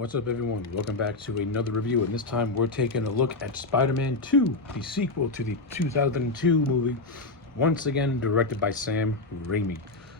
What's up, everyone? Welcome back to another review, and this time we're taking a look at Spider-Man 2, the sequel to the 2002 movie, once again directed by Sam Raimi.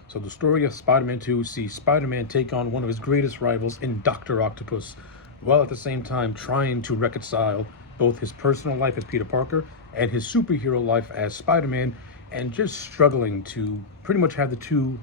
So the story of Spider-Man 2 sees Spider-Man take on one of his greatest rivals in Dr. Octopus, while at the same time trying to reconcile both his personal life as Peter Parker and his superhero life as Spider-Man, and just struggling to pretty much have the two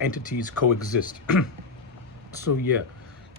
entities coexist. So yeah,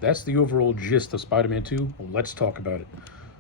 that's the overall gist of Spider-Man 2. Well, let's talk about it.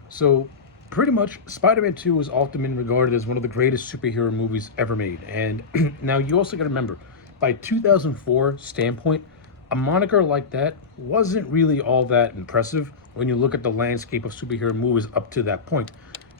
So, pretty much, Spider-Man 2 has often been regarded as one of the greatest superhero movies ever made. And now you also got to remember, by 2004 standpoint, a moniker like that wasn't really all that impressive when you look at the landscape of superhero movies up to that point.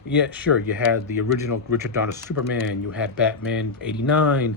Yeah, sure, you had the original Richard Donner Superman, you had Batman '89.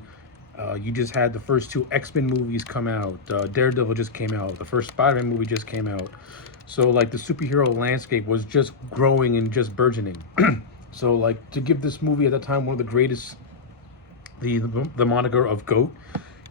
You just had the first two X-Men movies come out. Daredevil just came out. The first Spider-Man movie just came out. So, like, the superhero landscape was just growing and just burgeoning. So, like, to give this movie at that time one of the greatest, the moniker of GOAT,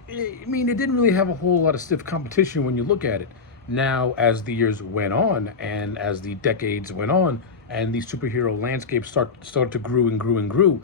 I mean, it didn't really have a whole lot of stiff competition when you look at it. Now, as the years went on and as the decades went on, and the superhero landscape started to grew and grew and grew,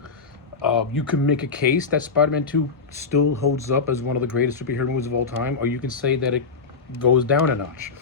you can make a case that Spider-Man 2 still holds up as one of the greatest superhero movies of all time, or you can say that it goes down a notch.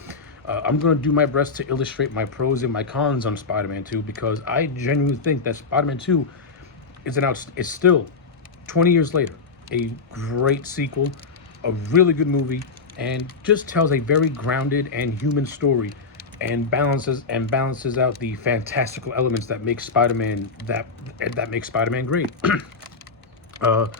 I'm going to do my best to illustrate my pros and my cons on Spider-Man 2, because I genuinely think that Spider-Man 2 is still, 20 years later, a great sequel, a really good movie, and just tells a very grounded and human story, and balances out the fantastical elements that make Spider-Man great.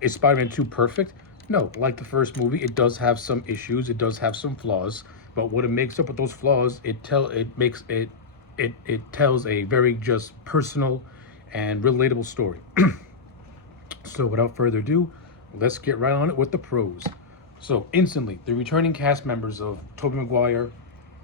Is Spider-Man 2 perfect? No, like the first movie, it does have some issues, it does have some flaws, but what it makes up with those flaws, it tells a very just personal and relatable story. So without further ado, let's get right on it with the pros. So instantly, the returning cast members of Tobey Maguire,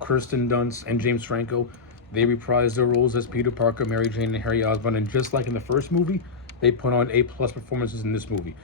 Kirsten Dunst, and James Franco, they reprise their roles as Peter Parker, Mary Jane, and Harry Osborn, and just like in the first movie, they put on A-plus performances in this movie.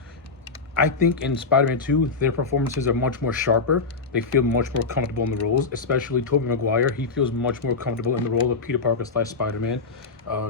I think in Spider-Man 2, their performances are much more sharper. They feel much more comfortable in the roles, especially Tobey Maguire. He feels much more comfortable in the role of Peter Parker / Spider-Man.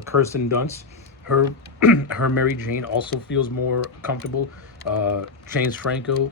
Kirsten Dunst, her her Mary Jane also feels more comfortable. James Franco,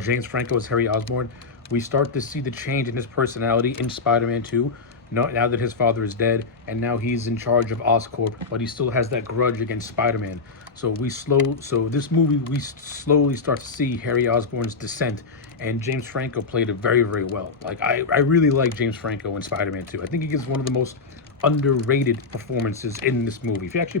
James Franco as Harry Osborn. We start to see the change in his personality in Spider-Man 2, now that his father is dead, and now he's in charge of Oscorp, but he still has that grudge against Spider-Man. So this movie, we slowly start to see Harry Osborn's descent, and James Franco played it very, very well. Like, I really like James Franco in Spider-Man 2. I think he gives one of the most underrated performances in this movie. If you actually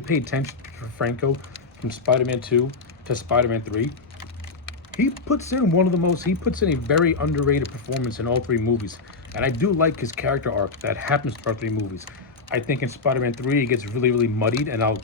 pay attention to Franco from Spider-Man 2 to Spider-Man 3, he puts in a very underrated performance in all three movies. And I do like his character arc that happens throughout all three movies. I think in Spider-Man 3 it gets really, really muddied, and I'll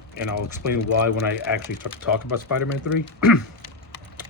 explain why when I actually start to talk about Spider-Man 3.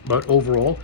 But overall,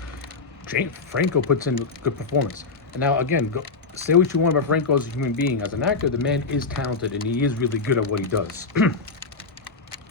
James Franco puts in a good performance. And now again, say what you want about Franco as a human being. As an actor, the man is talented and he is really good at what he does.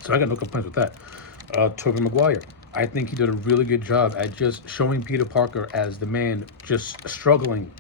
So I got no complaints with that. Tobey Maguire, I think he did a really good job at just showing Peter Parker as the man just struggling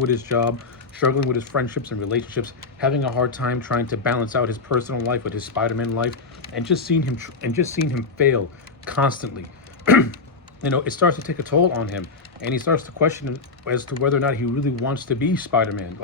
with his job, struggling with his friendships and relationships, having a hard time trying to balance out his personal life with his Spider-Man life, and just seeing him fail constantly. It starts to take a toll on him, and he starts to question as to whether or not he really wants to be Spider-Man.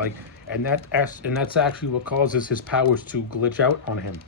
And that's actually what causes his powers to glitch out on him.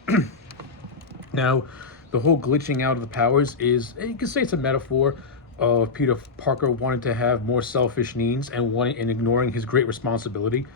Now, the whole glitching out of the powers is, you can say it's a metaphor of Peter Parker wanting to have more selfish needs and ignoring his great responsibility.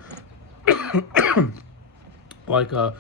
Like the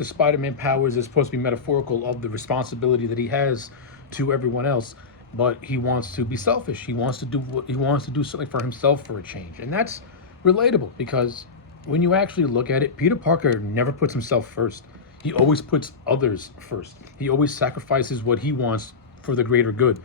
Spider-Man powers is supposed to be metaphorical of the responsibility that he has to everyone else, but he wants to be selfish. He wants to do something for himself for a change, and that's relatable because when you actually look at it, Peter Parker never puts himself first. He always puts others first. He always sacrifices what he wants for the greater good.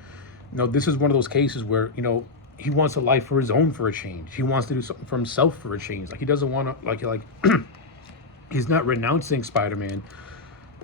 This is one of those cases where, he wants a life for his own for a change. He wants to do something for himself for a change. Like, he doesn't want to, he's not renouncing Spider-Man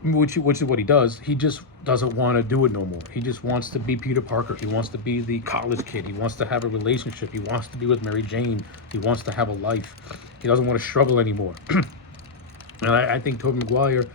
which is what he does. He just doesn't want to do it no more. He just wants to be Peter Parker. He wants to be the college kid. He wants to have a relationship. He wants to be with Mary Jane. He wants to have a life. He doesn't want to struggle anymore. And I think Tobey Maguire,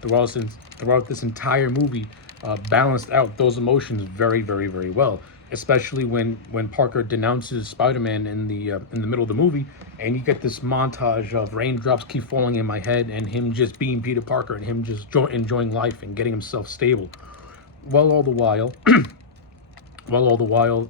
throughout this entire movie, balanced out those emotions very, very, very well. Especially when Parker denounces Spider-Man in the middle of the movie, and you get this montage of raindrops keep falling in my head, and him just being Peter Parker, and him just enjoying life and getting himself stable. While all the while,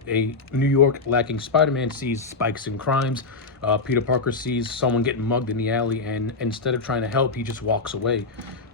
a New York lacking Spider-Man sees spikes in crimes. Peter Parker sees someone getting mugged in the alley, and instead of trying to help, he just walks away.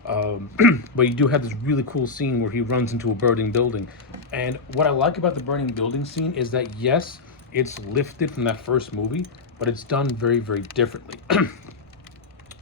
But you do have this really cool scene where he runs into a burning building. And what I like about the burning building scene is that, yes, it's lifted from that first movie, but it's done very, very differently.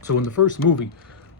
So in the first movie,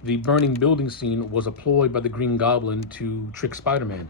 the burning building scene was a ploy by the Green Goblin to trick Spider-Man.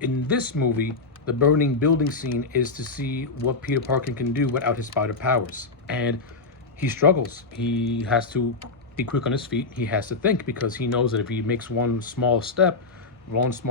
In this movie, the burning building scene is to see what Peter Parker can do without his spider powers. And he struggles. He has to be quick on his feet. He has to think, because he knows that if he makes one small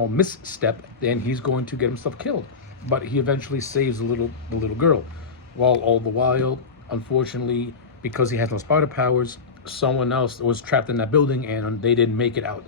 misstep, then he's going to get himself killed. But he eventually saves the little girl. While all the while, unfortunately, because he has no spider powers, someone else was trapped in that building and they didn't make it out.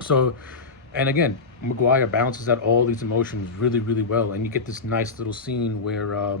So, and again, Maguire balances out all these emotions really, really well, and you get this nice little scene where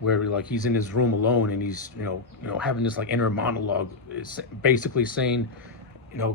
like he's in his room alone, and he's having this like inner monologue, basically saying,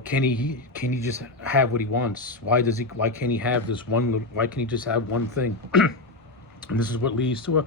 can he just have what he wants? Why can't he have this one? Why can't he just have one thing? And this is what leads to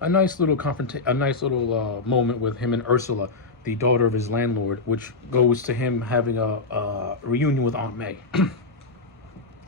a nice little moment with him and Ursula, the daughter of his landlord, which goes to him having a reunion with Aunt May.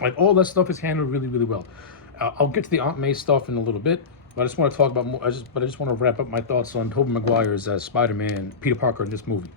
Like, all that stuff is handled really, really well. I'll get to the Aunt May stuff in a little bit, but I just want to talk about more. I just want to wrap up my thoughts on Tobey Maguire's as Spider-Man, Peter Parker in this movie.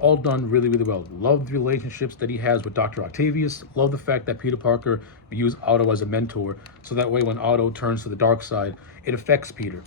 All done really, really well. Love the relationships that he has with Dr. Octavius. Love the fact that Peter Parker views Otto as a mentor, so that way when Otto turns to the dark side, it affects Peter.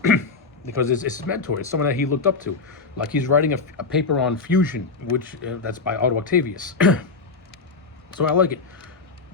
Because it's his mentor. It's someone that he looked up to. Like, he's writing a paper on fusion, which that's by Otto Octavius. So I like it.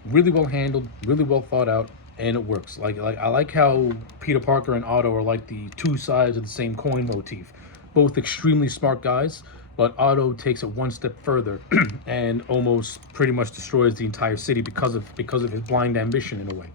Really well handled, really well thought out, and it works. Like I like how Peter Parker and Otto are like the two sides of the same coin motif. Both extremely smart guys, but Otto takes it one step further and almost pretty much destroys the entire city because of his blind ambition, in a way.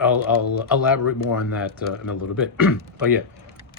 I'll elaborate more on that in a little bit. But yeah,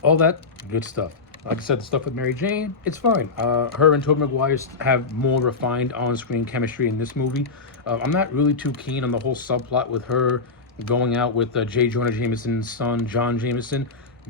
all that good stuff. Like I said, the stuff with Mary Jane, it's fine. Her and Tobey Maguire have more refined on-screen chemistry in this movie. I'm not really too keen on the whole subplot with her going out with J. Jonah Jameson's son, John Jameson,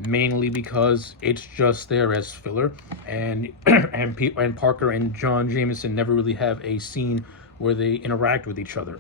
mainly because it's just there as filler, and and Parker and John Jameson never really have a scene where they interact with each other.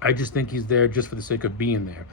I just think he's there just for the sake of being there.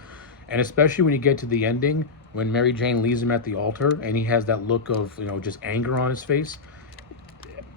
And especially when you get to the ending, when Mary Jane leaves him at the altar and he has that look of, just anger on his face.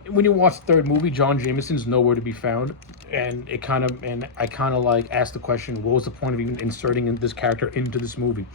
When you watch the third movie, John Jameson's nowhere to be found. And I kind of like asked the question, what was the point of even inserting this character into this movie?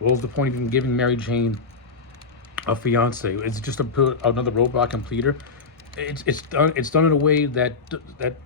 What was the point of even giving Mary Jane a fiance? Is it just to put another robot completer? It's done in a way that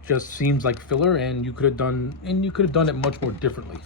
just seems like filler, and you could have done it much more differently.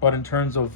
But in terms of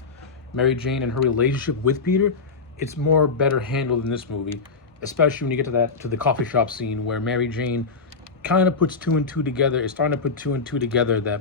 Mary Jane and her relationship with Peter, it's better handled in this movie, especially when you get to the coffee shop scene where Mary Jane kind of puts two and two together. Is starting to put two and two together that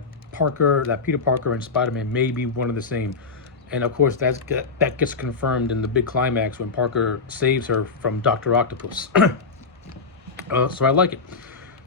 Peter Parker and Spider-Man may be one and the same. And of course that gets confirmed in the big climax when Parker saves her from Dr. Octopus. So I like it.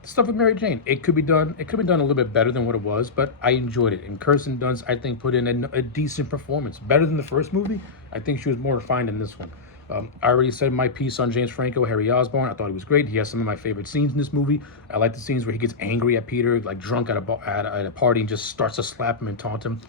The stuff with Mary Jane, it could be done a little bit better than what it was, but I enjoyed it. And Kirsten Dunst, I think, put in a decent performance, better than the first movie. I think she was more refined in this one. I already said my piece on James Franco, Harry Osborn. I thought he was great. He has some of my favorite scenes in this movie. I like the scenes where he gets angry at Peter, like drunk at a party, and just starts to slap him and taunt him.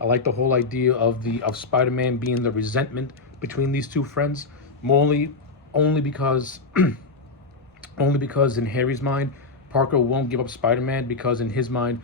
I like the whole idea of Spider-Man being the resentment between these two friends, only because in Harry's mind, Parker won't give up Spider-Man, because in his mind,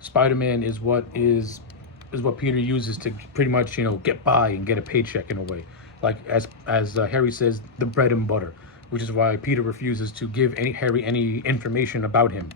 Spider-Man is what Peter uses to pretty much get by and get a paycheck in a way. Like as Harry says, the bread and butter. which is why Peter refuses to give Harry any information about him.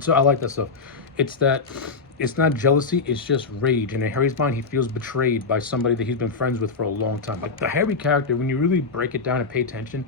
So I like that stuff. It's that it's not jealousy, it's just rage. And in Harry's mind, he feels betrayed by somebody that he's been friends with for a long time. Like the Harry character, when you really break it down and pay attention,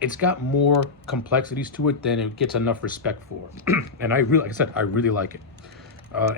it's got more complexities to it than it gets enough respect for. And I really, like I said, I really like it.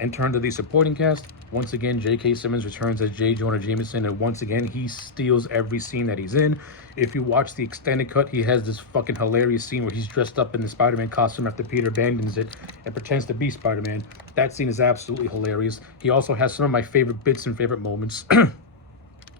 In terms of the supporting cast, once again, J.K. Simmons returns as J. Jonah Jameson, and once again, he steals every scene that he's in. If you watch the extended cut, he has this fucking hilarious scene where he's dressed up in the Spider-Man costume after Peter abandons it and pretends to be Spider-Man. That scene is absolutely hilarious. He also has some of my favorite bits and favorite moments,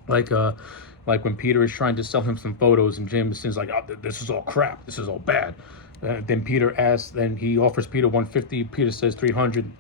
like when Peter is trying to sell him some photos, and Jameson's like, "Oh, this is all crap. This is all bad." Then he offers Peter 150. Peter says 300.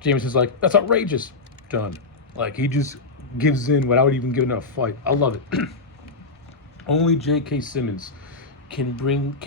Jameson's like, "That's outrageous." Done. Like, he just gives in without even giving it a fight. I love it. Only J.K. Simmons can give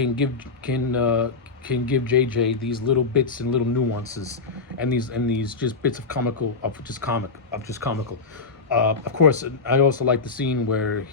JJ these little bits and little nuances, and these just bits of comical, of just comical. Of course, I also like the scene where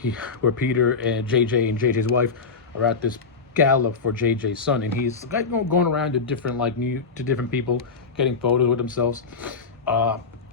Peter and JJ's wife are at this gala for JJ's son, and he's like going around to different people, getting photos with themselves.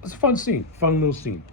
It's a fun little scene.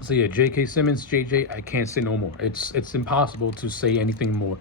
So yeah, J.K. Simmons, JJ, I can't say no more. It's impossible to say anything more.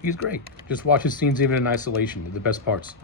He's great. Just watch his scenes even in isolation. They're the best parts.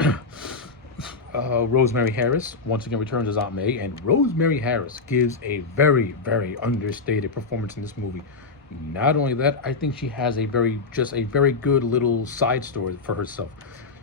Rosemary Harris once again returns as Aunt May, and Rosemary Harris gives a very, very understated performance in this movie. Not only that, I think she has a very good little side story for herself.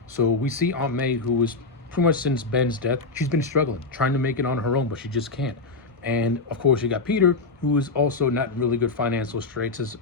So we see Aunt May, who is pretty much since Ben's death, she's been struggling, trying to make it on her own, but she just can't. And of course, you got Peter, who is also not in really good financial straits as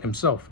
himself.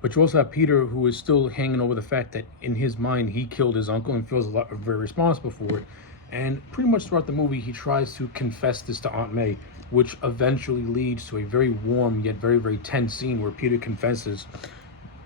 But you also have Peter, who is still hanging over the fact that in his mind he killed his uncle and feels very responsible for it. And pretty much throughout the movie, he tries to confess this to Aunt May, which eventually leads to a very warm yet very, very tense scene where Peter confesses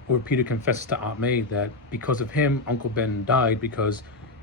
to Aunt May that because of him, Uncle Ben died because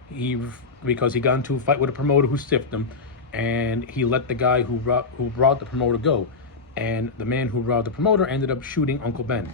he got into a fight with a promoter who stiffed him, and he let the guy who robbed the promoter go, and the man who robbed the promoter ended up shooting Uncle Ben.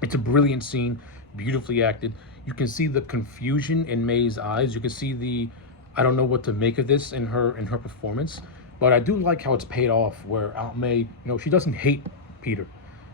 It's a brilliant scene, beautifully acted. You can see the confusion in May's eyes. You can see I don't know what to make of this in her performance, but I do like how it's paid off. Where Aunt May, she doesn't hate Peter,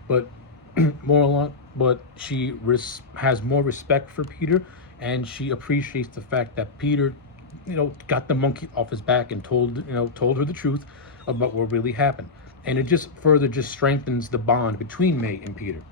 but she has more respect for Peter, and she appreciates the fact that Peter, got the monkey off his back and told her the truth about what really happened, and it just further strengthens the bond between May and Peter.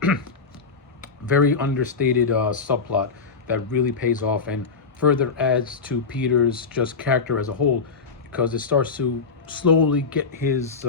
Very understated subplot that really pays off and further adds to Peter's just character as a whole, because it starts to slowly get his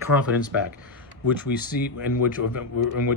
confidence back, which we see in which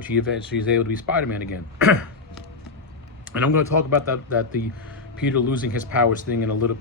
he eventually is able to be Spider-Man again. And I'm going to talk about the Peter losing his powers thing in a little,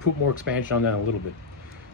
put more expansion on that in a little bit.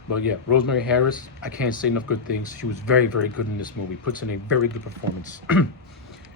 But yeah, Rosemary Harris, I can't say enough good things. She was very, very good in this movie. Puts in a very good performance.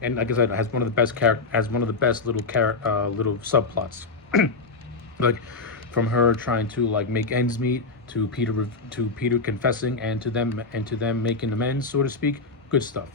And like I said, has one of the best little subplots. Like from her trying to make ends meet to Peter confessing and to them making amends, so to speak. Good stuff.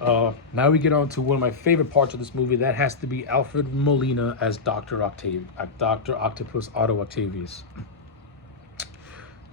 Now we get on to one of my favorite parts of this movie. That has to be Alfred Molina as Dr. Octopus Otto Octavius.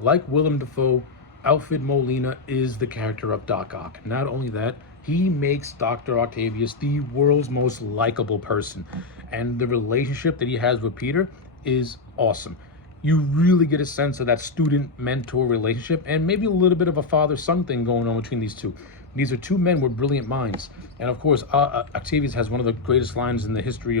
Like Willem Dafoe, Alfred Molina is the character of Doc Ock. Not only that, he makes Dr. Octavius the world's most likable person. And the relationship that he has with Peter is awesome. You really get a sense of that student-mentor relationship, and maybe a little bit of a father-son thing going on between these two. These are two men with brilliant minds. And of course, Octavius has one of the greatest lines in the history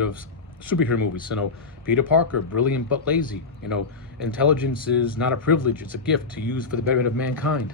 of superhero movies. Peter Parker, brilliant but lazy. Intelligence is not a privilege, it's a gift to use for the betterment of mankind.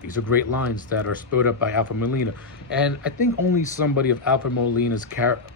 These are great lines that are spurred up by Alfred Molina. And I think only somebody of Alfred Molina's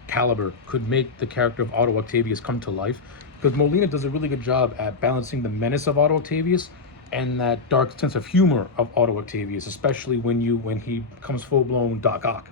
caliber could make the character of Otto Octavius come to life, because Molina does a really good job at balancing the menace of Otto Octavius and that dark sense of humor of Otto Octavius, especially when he becomes full-blown Doc Ock.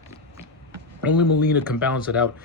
Only Molina can balance it out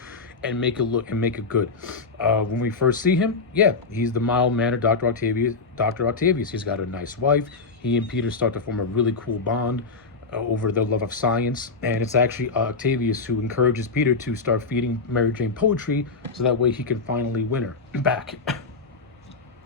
and make it good. When we first see him, yeah, he's the mild-mannered Dr. Octavius. He's got a nice wife. He and Peter start to form a really cool bond. over the love of science, and it's actually Octavius who encourages Peter to start feeding Mary Jane poetry, so that way he can finally win her back.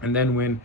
And then when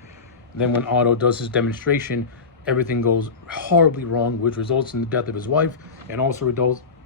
Otto does his demonstration, everything goes horribly wrong, which results in the death of his wife, and also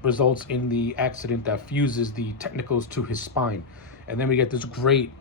results in the accident that fuses the technicals to his spine. And then we get this great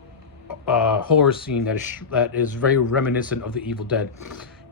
horror scene that is very reminiscent of the Evil Dead,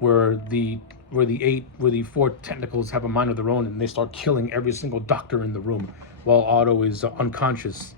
where the four tentacles have a mind of their own, and they start killing every single doctor in the room while Otto is unconscious.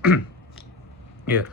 Yeah,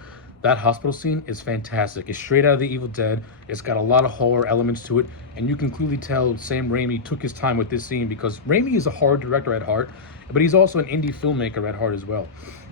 that hospital scene is fantastic. It's straight out of the Evil Dead. It's got a lot of horror elements to it, and you can clearly tell Sam Raimi took his time with this scene, because Raimi is a horror director at heart, but he's also an indie filmmaker at heart as well.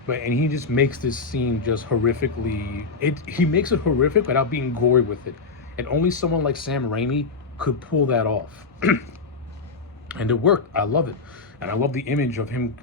And he just makes this scene just horrifically. He makes it horrific without being gory with it, and only someone like Sam Raimi could pull that off. And it worked. I love it, and I love the image of him,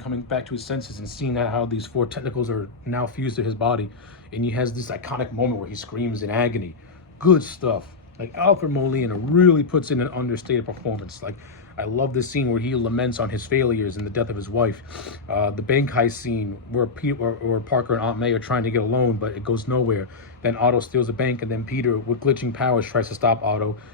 coming back to his senses and seeing how these four tentacles are now fused to his body, and he has this iconic moment where he screams in agony. Good stuff. Like, Alfred Molina really puts in an understated performance. Like, I love this scene where he laments on his failures and the death of his wife. The bank heist scene where Parker and Aunt May are trying to get a loan, but it goes nowhere. Then Otto steals the bank, and then Peter, with glitching powers, tries to stop Otto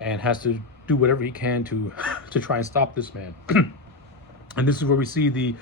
and has to do whatever he can to try and stop this man. And this is where we see the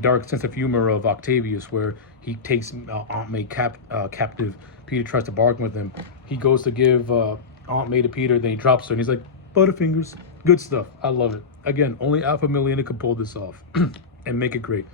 dark sense of humor of Octavius, where he takes Aunt May captive. Peter tries to bargain with him. He goes to give Aunt May to Peter, then he drops her, and he's like, Butterfingers. Good stuff. I love it. Again, only Alpha Millionaire could pull this off and make it great.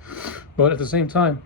But at the same time,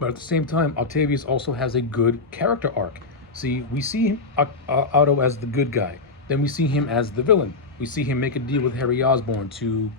Octavius also has a good character arc. See, we see him, Otto as the good guy. Then we see him as the villain. We see him make a deal with Harry Osborn to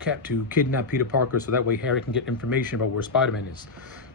kidnap Peter Parker, so that way Harry can get information about where Spider-Man is.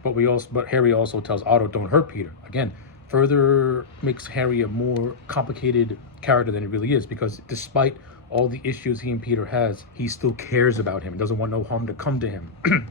But Harry also tells Otto, don't hurt Peter. Again, further makes Harry a more complicated character than he really is, because despite all the issues he and Peter has, he still cares about him. He doesn't want no harm to come to him. And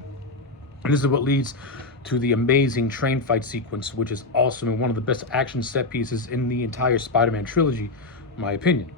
this is what leads to the amazing train fight sequence, which is awesome and one of the best action set pieces in the entire Spider-Man trilogy, in my opinion.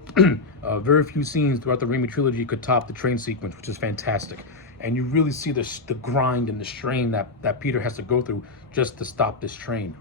Very few scenes throughout the Raimi trilogy could top the train sequence, which is fantastic. And you really see the grind and the strain that Peter has to go through just to stop this train,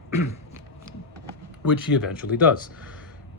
which he eventually does.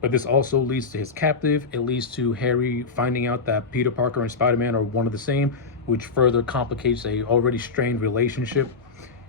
But this also leads to his captive. It leads to Harry finding out that Peter Parker and Spider-Man are one of the same, which further complicates a already strained relationship.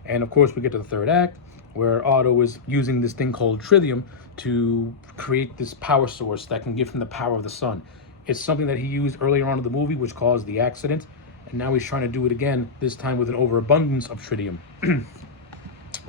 And of course, we get to the third act, where Otto is using this thing called Tritium to create this power source that can give him the power of the sun. It's something that he used earlier on in the movie, which caused the accident, and now he's trying to do it again, this time with an overabundance of Tritium,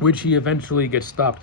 which he eventually gets stopped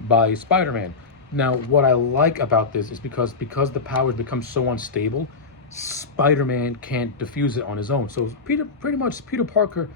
by Spider-Man. Now, what I like about this is because the powers become so unstable, Spider-Man can't defuse it on his own. So Peter Parker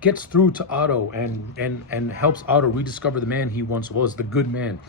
gets through to Otto and helps Otto rediscover the man he once was, the good man.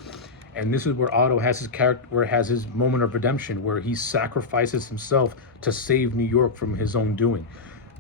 And this is where Otto has his moment of redemption, where he sacrifices himself to save New York from his own doing.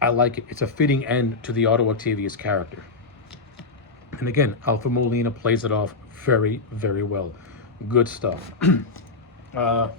I like it. It's a fitting end to the Otto Octavius character. And again, Alfred Molina plays it off very, very well. Good stuff. Oh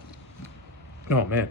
man.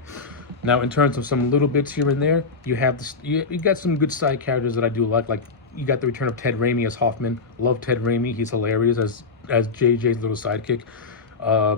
Now, in terms of some little bits here and there, you have this. You got some good side characters that I do like. Like, you got the return of Ted Raimi as Hoffman. Love Ted Raimi. He's hilarious as JJ's little sidekick.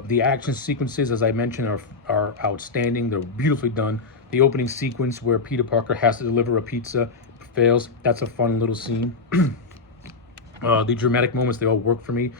The action sequences, as I mentioned, are outstanding. They're beautifully done. The opening sequence where Peter Parker has to deliver a pizza fails. That's a fun little scene. The dramatic moments, they all work for me.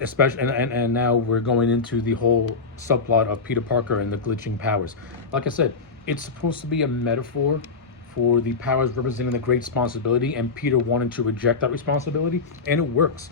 Especially, and now we're going into the whole subplot of Peter Parker and the glitching powers. Like I said, it's supposed to be a metaphor for the powers representing the great responsibility and Peter wanting to reject that responsibility, and it works.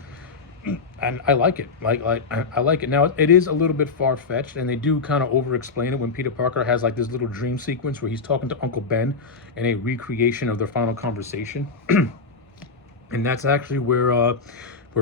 And I like it. I like it. Now, it is a little bit far-fetched, and they do kind of over-explain it when Peter Parker has like this little dream sequence where he's talking to Uncle Ben in a recreation of their final conversation. And that's actually where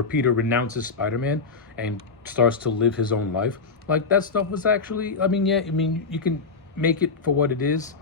Peter renounces Spider-Man and starts to live his own life. Like, that stuff was actually, you can make it for what it is.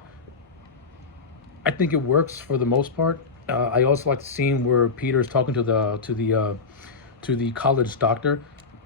I think it works for the most part. I also like the scene where Peter is talking to the college doctor,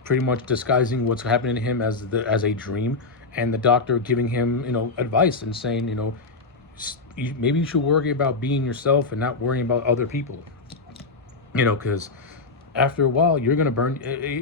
pretty much disguising what's happening to him as a dream, and the doctor giving him, advice and saying, maybe you should worry about being yourself and not worrying about other people. You know, because after a while you're gonna burn.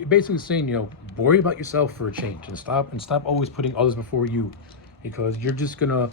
Basically saying, worry about yourself for a change, and stop always putting others before you, because you're just gonna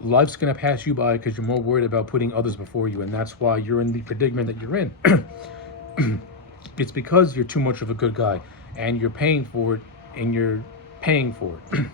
life's gonna pass you by because you're more worried about putting others before you, and that's why you're in the predicament that you're in. It's because you're too much of a good guy, and you're paying for it, and you're paying for it.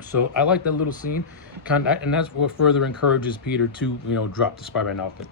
So I like that little scene, and that's what further encourages Peter to drop the Spider-Man outfit.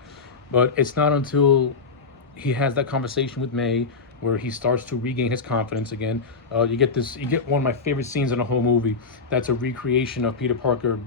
But it's not until he has that conversation with May where he starts to regain his confidence again. You get one of my favorite scenes in the whole movie. That's a recreation of Peter Parker,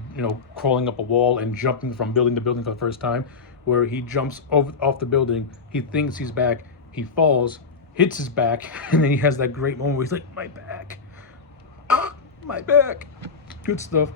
crawling up a wall and jumping from building to building for the first time, where he jumps off the building. He thinks he's back. He falls, hits his back, and then he has that great moment where he's like, "My back, my back." Good stuff.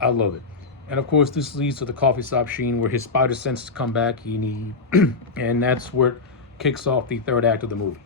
I love it. And of course, this leads to the coffee shop scene where his spider senses come back, and that's where it kicks off the third act of the movie.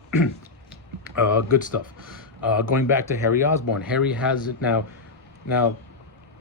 Good stuff. Going back to Harry Osborn. Harry has it now. Now,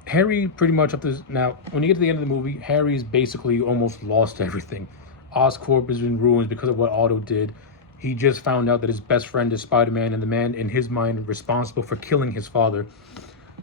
Harry pretty much now, when you get to the end of the movie, Harry's basically almost lost everything. Oscorp is in ruins because of what Otto did. He just found out that his best friend is Spider-Man, and the man in his mind responsible for killing his father.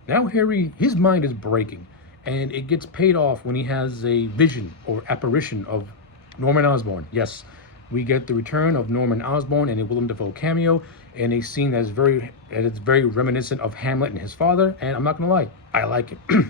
Now Harry, his mind is breaking, and it gets paid off when he has a vision or apparition of Norman Osborn. Yes, we get the return of Norman Osborn and a Willem Dafoe cameo in a scene that is very reminiscent of Hamlet and his father. And I'm not gonna lie, I like it.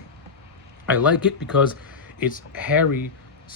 I like it because it's Harry.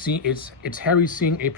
It's Harry seeing a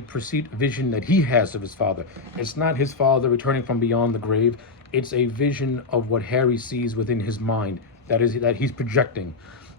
perceived vision that he has of his father. It's not his father returning from beyond the grave. It's a vision of what Harry sees within his mind that he's projecting.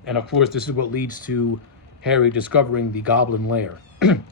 And of course, this is what leads to Harry discovering the Goblin Lair,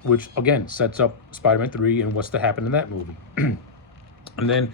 which again sets up Spider-Man 3 and what's to happen in that movie. And then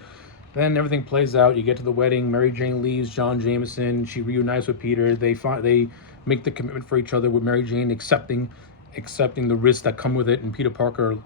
everything plays out. You get to the wedding. Mary Jane leaves John Jameson. She reunites with Peter. They make the commitment for each other, with Mary Jane accepting the risks that come with it, and Peter Parker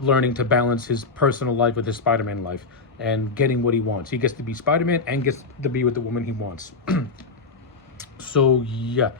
learning to balance his personal life with his Spider-Man life and getting what he wants. He gets to be Spider-Man and gets to be with the woman he wants. So yeah,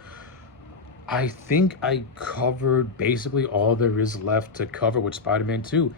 I think I covered basically all there is left to cover with Spider-Man 2.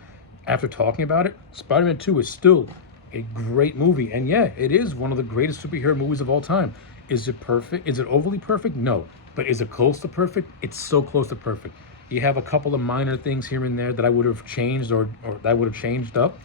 After talking about it, Spider-Man 2 is still a great movie, and yeah, it is one of the greatest superhero movies of all time. Is it perfect? Is it overly perfect? No. But is it close to perfect? It's so close to perfect. You have a couple of minor things here and there that I would have changed or that would have changed up.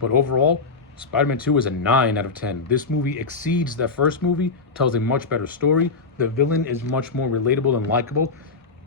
But overall, Spider-Man 2 is a 9 out of 10. This movie exceeds that first movie, tells a much better story. The villain is much more relatable and likable.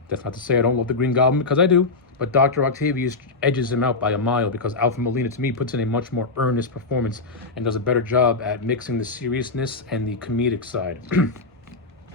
That's not to say I don't love the Green Goblin, because I do. But Dr. Octavius edges him out by a mile, because Alfred Molina, to me, puts in a much more earnest performance and does a better job at mixing the seriousness and the comedic side,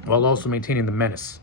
while also maintaining the menace.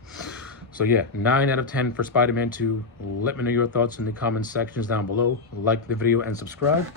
So yeah, 9 out of 10 for Spider-Man 2. Let me know your thoughts in the comment sections down below. Like the video and subscribe,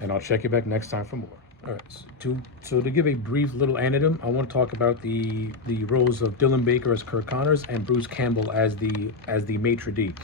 and I'll check you back next time for more. All right, so to give a brief little anecdote, I want to talk about the roles of Dylan Baker as Kirk Connors and Bruce Campbell as the maitre d'.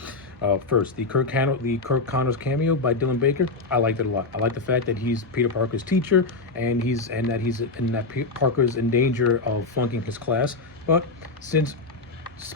First, the Kirk Connors cameo by Dylan Baker, I liked it a lot. I like the fact that he's Peter Parker's teacher, and that Parker's in danger of flunking his class. But since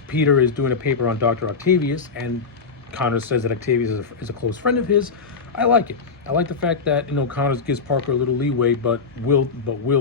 Peter is doing a paper on Dr. Octavius, and Connors says that Octavius is a close friend of his, I like it. I like the fact that Connors gives Parker a little leeway, but will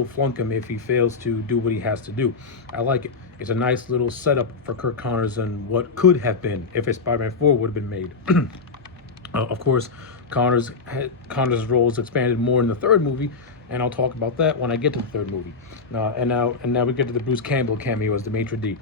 flunk him if he fails to do what he has to do. I like it. It's a nice little setup for Kirk Connors and what could have been if a Spider-Man 4 would have been made. Of course, Connors' role is expanded more in the third movie, and I'll talk about that when I get to the third movie. And now we get to the Bruce Campbell cameo as the maitre d'.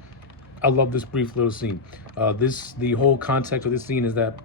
I love this brief little scene. The whole context of this scene is that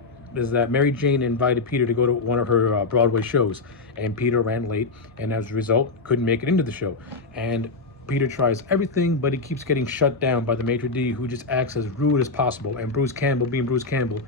Mary Jane invited Peter to go to one of her Broadway shows, and Peter ran late, and as a result, couldn't make it into the show. And Peter tries everything, but he keeps getting shut down by the maitre d', who just acts as rude as possible. And Bruce Campbell, being Bruce Campbell,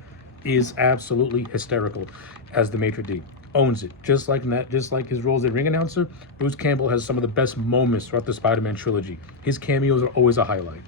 is absolutely hysterical as the maitre d'. Owns it. Just like his role as a ring announcer, Bruce Campbell has some of the best moments throughout the Spider-Man trilogy. His cameos are always a highlight.